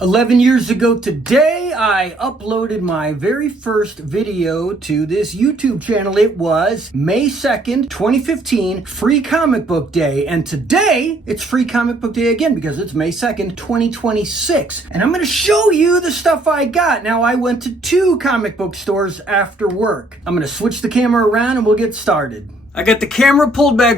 11 years ago today, I uploaded my very first video to this YouTube channel. It was May 2nd, 2015, Free Comic Book Day. And today, it's Free Comic Book Day again because it's May 2nd, 2026. And I'm going to show you the stuff I got. Now, I went to 2 comic book stores after work. I'm going to switch the camera around and we'll get started. I got the camera pulled back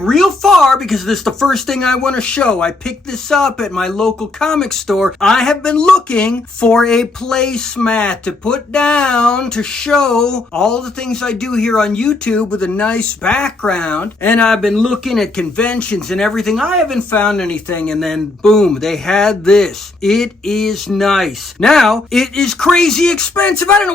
real far because this is the first thing I want to show. I picked this up at my local comic store. I have been looking for a placemat to put down to show all the things I do here on YouTube with a nice background. And I've been looking at conventions and everything. I haven't found anything. And then boom, they had this. It is nice. Now, it is crazy expensive. I don't know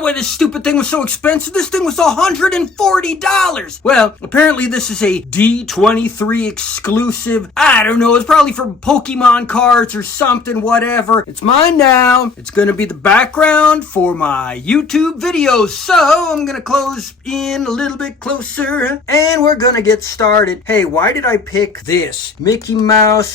why this stupid thing was so expensive. This thing was $140. Well, apparently this is a D23 exclusive. I don't know. It's probably for Pokemon cards or something, whatever. It's mine now. It's going to be the background for my YouTube videos. So I'm going to close in a little bit closer and we're going to get started. Hey, why did I pick this? Mickey Mouse,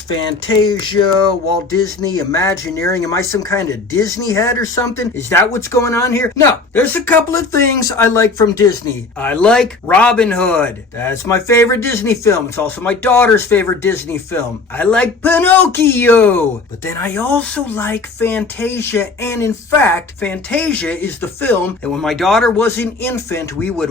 Fantasia, Walt Disney, Imagineering. Am I some kind of Disney head or something? Is that what's going on here? No, there's a couple of things I like from Disney. I like Robin Hood. That's my favorite Disney film. It's also my daughter's favorite Disney film. I like Pinocchio. But then I also like Fantasia. And in fact, Fantasia is the film that when my daughter was an infant, we would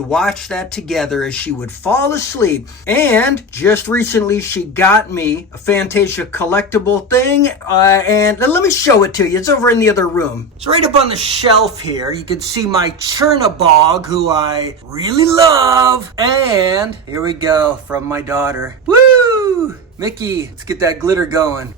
watch that together as she would fall asleep. And just recently, she got me a Fantasia collectible thing. And let me show it to you. It's over in the other room. It's right up on the shelf here. You can see my Chernabog, who I really love. And here we go from my daughter. Woo! Mickey, let's get that glitter going.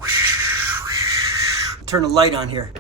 Turn the light on here.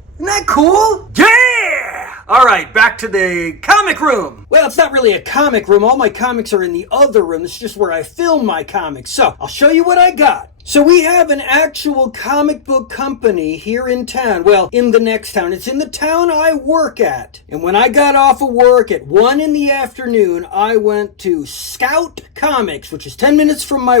Isn't that cool? Yeah! All right, back to the comic room. Well, it's not really a comic room. All my comics are in the other room. This is just where I film my comics. So I'll show you what I got. So we have an actual comic book company here in town. Well, in the next town. It's in the town I work at. And when I got off of work at 1 in the afternoon, I went to Scout Comics, which is 10 minutes from my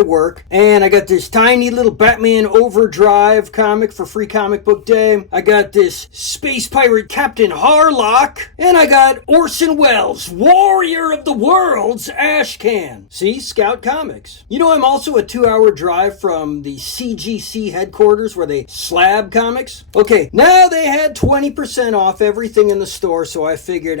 work. And I got this tiny little Batman Overdrive comic for Free Comic Book Day. I got this Space Pirate Captain Harlock. And I got Orson Welles, Warrior of the Worlds, Ashcan. See? Scout Comics. You know, I'm also a 2-hour drive from the CGC headquarters where they slab comics. Okay, now they had 20% off everything in the store, so I figured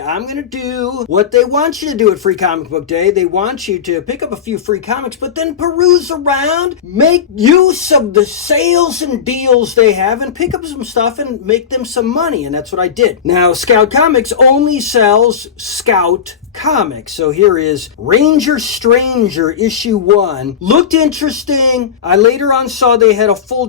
I'm going to do what they want you to do at Free Comic Book Day. They want you to pick up a few free comics, but then peruse around, make use of the sales and deals they have, and pick up some stuff and make them some money, and that's what I did. Now, Scout Comics only sells Scout comics. So here is Ranger Stranger issue 1. Looked interesting. I later on saw they had a full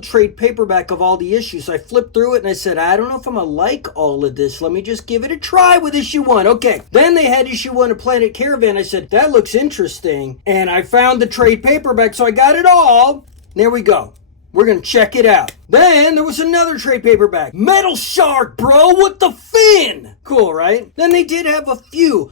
trade paperback of all the issues. I flipped through it and I said, I don't know if I'm gonna like all of this. Let me just give it a try with issue 1. Okay. Then they had issue 1 of Planet Caravan. I said, that looks interesting. And I found the trade paperback, so I got it all. There we go. We're going to check it out. Then there was another trade paperback. Metal Shark, bro, with the fin. Cool, right? Then they did have a few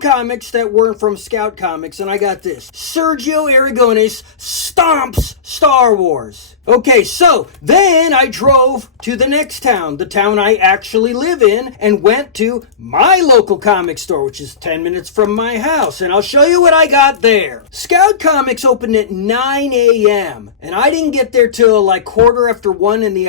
comics that weren't from Scout Comics, and I got this. Sergio Aragones Stomps Star Wars. Okay, so then I drove to the next town, the town I actually live in, and went to my local comic store, which is 10 minutes from my house, and I'll show you what I got there. Scout Comics opened at 9 a.m., and I didn't get there till like 1:15 in the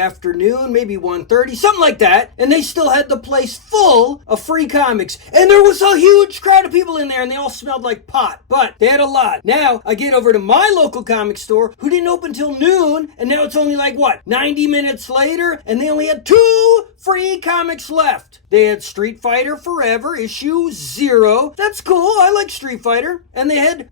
afternoon, maybe 1:30, something like that, and they still had the place full of free comics, and there was a huge crowd of people in there, and they all smelled like pot, but they had a lot. Now, I get over to my local comic store, who didn't open till noon, and now it's only like, 90 minutes later, and they only had 2 free comics left. They had Street Fighter Forever, issue 0. That's cool, I like Street Fighter. And they had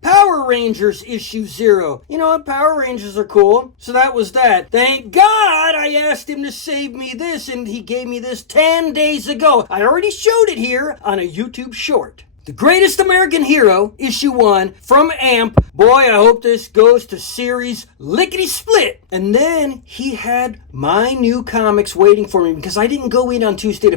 Power Rangers, issue 0. You know what, Power Rangers are cool. So that was that. Thank God I asked him to save me this, and he gave me this 10 days ago. I already showed it here on a YouTube short. The Greatest American Hero, issue 1 from AMP. Boy, I hope this goes to series lickety split. And then he had my new comics waiting for me because I didn't go in on Tuesday to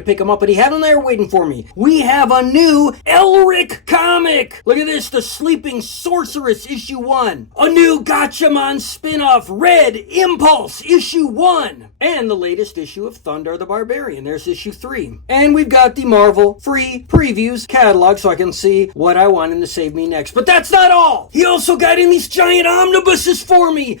pick them up, but he had them there waiting for me. We have a new Elric comic. Look at this, The Sleeping Sorceress, issue 1. A new Gatchaman spin-off, Red Impulse, issue 1. And the latest issue of Thundar the Barbarian. There's issue 3. And we've got the Marvel free previews catalog so I can see what I want him to save me next. But that's not all. He also got in these giant omnibuses for me.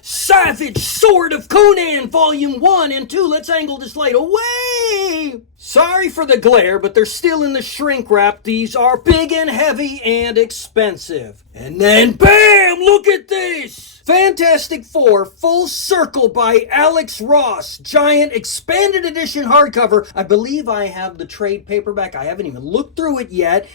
Savage Sword of Conan, volume 1 and 2. Let's angle this light away. Sorry for the glare, but they're still in the shrink wrap. These are big and heavy and expensive. And then bam, look at this. Fantastic Four Full Circle by Alex Ross. Giant expanded edition hardcover. I believe I have the trade paperback. I haven't even looked through it yet,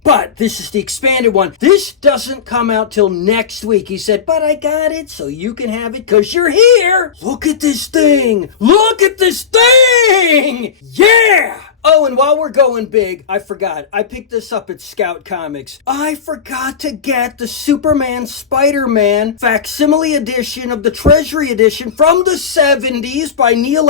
but this is the expanded one. This doesn't come out till next week. He said, but I got it so you can have it because you're here. Look at this thing. Look at this thing. Yeah. Oh, and while we're going big, I forgot. I picked this up at Scout Comics. I forgot to get the Superman Spider-Man facsimile edition of the Treasury edition from the 70s by Neil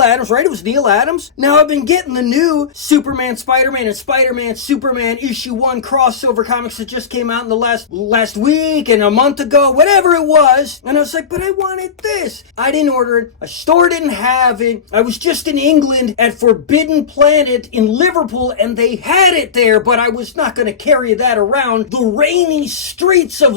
Adams, right? It was Neil Adams. Now I've been getting the new Superman Spider-Man and Spider-Man Superman issue 1 crossover comics that just came out in the last week and a month ago, whatever it was. And I was like, but I wanted this. I didn't order it. A store didn't have it. I was just in England at Forbidden Planet in Liverpool and they had it there, but I was not going to carry that around the rainy streets of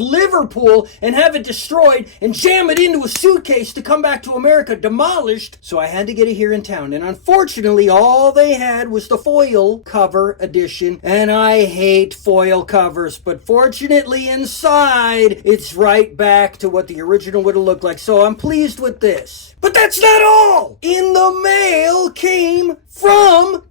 Liverpool and have it destroyed and jam it into a suitcase to come back to America demolished. So I had to get it here in town. And unfortunately, all they had was the foil cover edition. And I hate foil covers, but fortunately inside, it's right back to what the original would have looked like. So I'm pleased with this. But that's not all! In the mail came from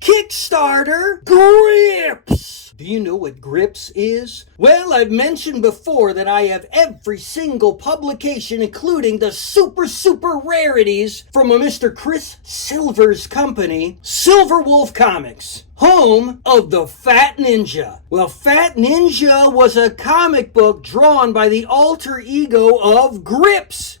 Kickstarter Grips. Do you know what Grips is? Well, I've mentioned before that I have every single publication, including the super rarities from a Mr. Chris Silver's company, Silver Wolf Comics, home of the Fat Ninja. Well, Fat Ninja was a comic book drawn by the alter ego of Grips.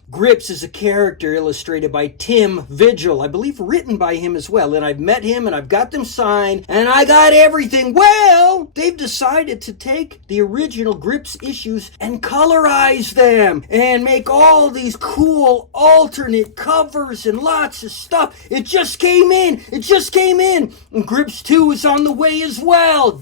Grips is a character illustrated by Tim Vigil, I believe written by him as well, and I've met him and I've got them signed and I got everything. Well, they've decided to take the original Grips issues and colorize them and make all these cool alternate covers and lots of stuff. It just came in. And Grips 2 is on the way as well.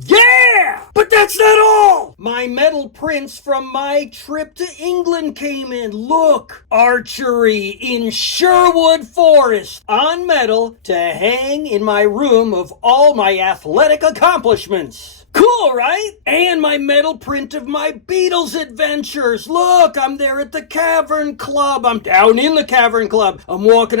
Yeah! But that's not all! My metal prints from my trip to England came in. Look! Archery in Sherwood Forest on metal to hang in my room of all my athletic accomplishments. Cool, right? And my metal print of my Beatles adventures. Look, I'm there at the Cavern Club. I'm down in the Cavern Club. I'm walking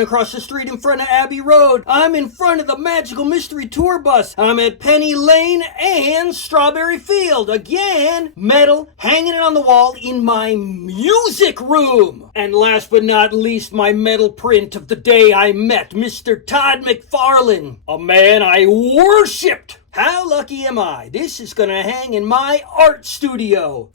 across the street in front of Abbey Road. I'm in front of the Magical Mystery Tour bus. I'm at Penny Lane and Strawberry Field. Again, metal, hanging it on the wall in my music room. And last but not least, my metal print of the day I met Mr. Todd McFarlane, a man I worshipped. How lucky am I? This is gonna hang in my art studio.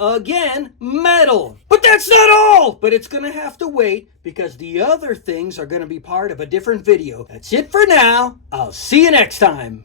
Again, metal. But that's not all! But it's gonna have to wait because the other things are gonna be part of a different video. That's it for now. I'll see you next time.